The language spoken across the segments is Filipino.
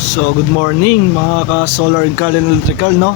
So good morning mga ka-solar and Cal electrical, no?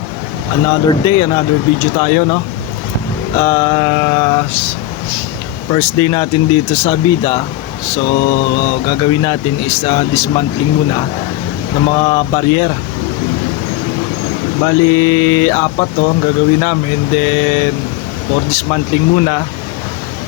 Another day, another video tayo, no? First day natin dito sa Abida. So gagawin natin is dismantling muna ng mga barrier. Bali apat to ang gagawin namin. Then for dismantling muna,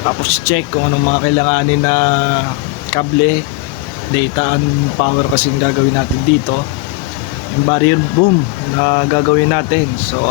tapos check kung anong mga kailanganin na kable, data and power kasing gagawin natin dito. Yung barrier boom na gagawin natin, so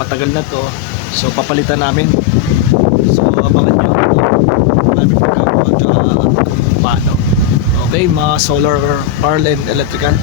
matagal na to, so papalitan namin. So abangan nyo namin pagkakapag paano. Okay, mga solar, Carl and electrical.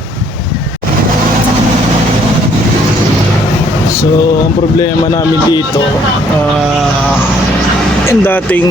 So ang problema namin dito, yung dating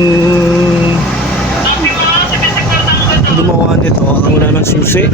gumawa nito ang wala ng susi,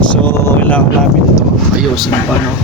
so kailangan namin ito ayusin pa, no?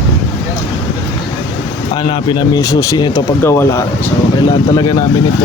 Hanapin namin yung susi nito pagka wala, so kailangan talaga namin ito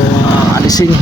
alisin,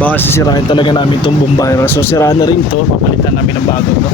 baka sisirain talaga namin itong bumbira. So siraan na rin ito, papalitan namin ng bago to.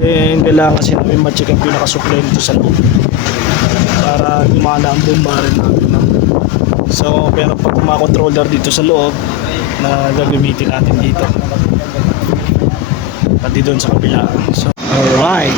Then kailangan kasi namin ma-check ang pinaka-supply nito sa loob para gumana ang bumbira namin, no? So pero pag mga controller dito sa loob na gagamitin natin dito, pati doon sa kabila. So alright,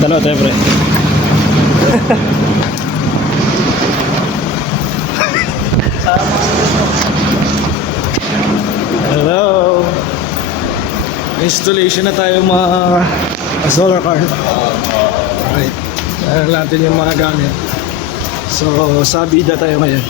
dalawa tayo, pre. Hello, installation na tayo mga solar car. Alright, alam natin yung mga gamit. So sa Abida tayo ngayon.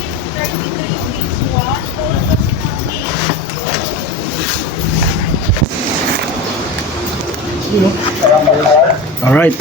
Alright,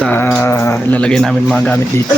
ilalagay namin mga gamit dito.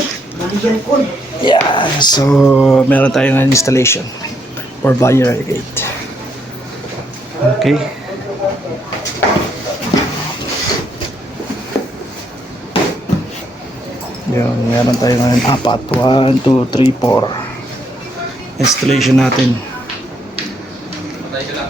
Yeah, so meron tayong installation for barrier gate. Okay. Yun, meron tayo ngayon apat. 1, 2, 3, 4 installation natin.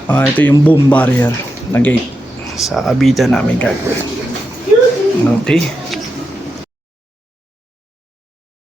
Ito yung boom barrier na gate sa Abida namin gagawin. Okay.